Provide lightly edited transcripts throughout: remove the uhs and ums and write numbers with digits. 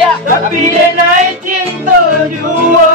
dia, tapi dia naik cinta jua.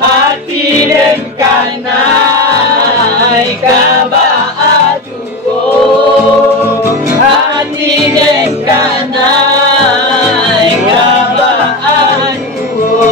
Hati dan kanai kabah aduo. Hati dan kanai kabah aduo.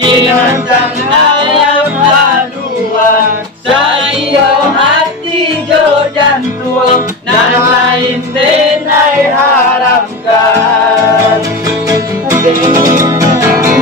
Kinantang ayam aduan, sayo hati jo jantung, nan lain denai haramkan.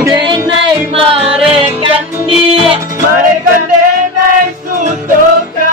Denai marekan dia, marekan denai sutokan,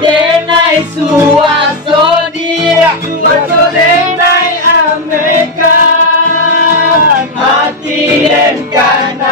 denai suaso dia, suaso denai amekan. Hati dan kanai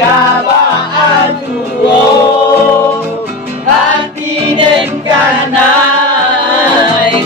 kabah aduo. Hati dan kanai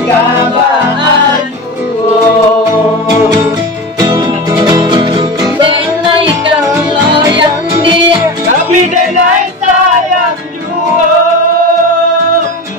kabah aduo. Denai kalau yang dia, tapi denai sayang jua.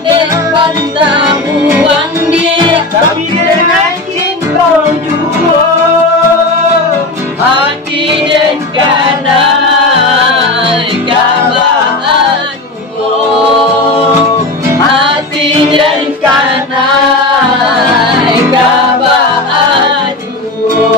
Depan tamuan dia, tapi denai cinta jua. Hati dan kanai kabah aduo. Hati dan kanai kabah aduo.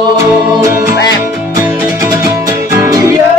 Yo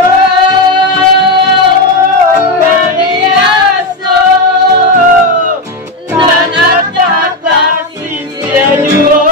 kaniaso nan atata sisia juo.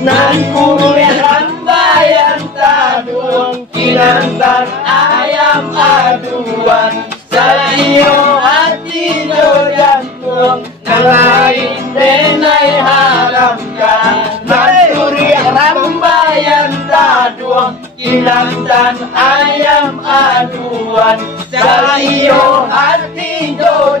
Nan kuliah rambayan taduang, kinantan ayam aduan, sayo hati jo jantung, nan lain denai haramkan. Nan kuliah rambayan taduang, kinantan ayam aduan, sayo hati jo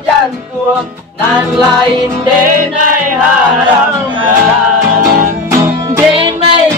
jantung, nan lain denai haramkan.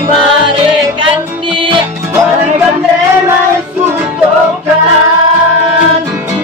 Marekan dia, marekan denai sutokan,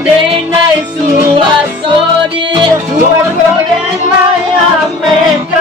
denai suaso dia, suaso denai amekan.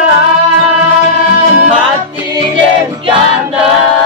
Hati dan kanai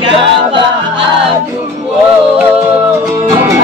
kabah aduo.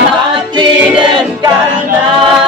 Hati dan kanai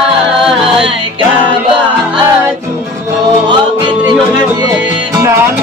kabah aduo. Oke, terima kasih. Nan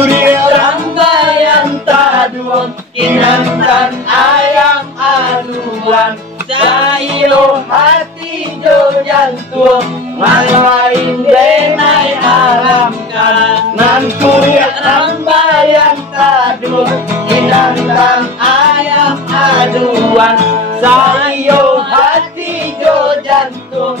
rambayan taduang, kinantan ayam aduan, sayo hati jo jantung, nan lain denai haramkan. Nan kuliah rambayan taduang, kinantan ayam aduan, sayo hati jo jantung,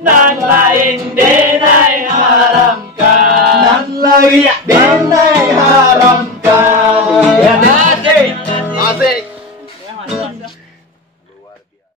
nan lain denai haramkan. Nan lain denai haramkan.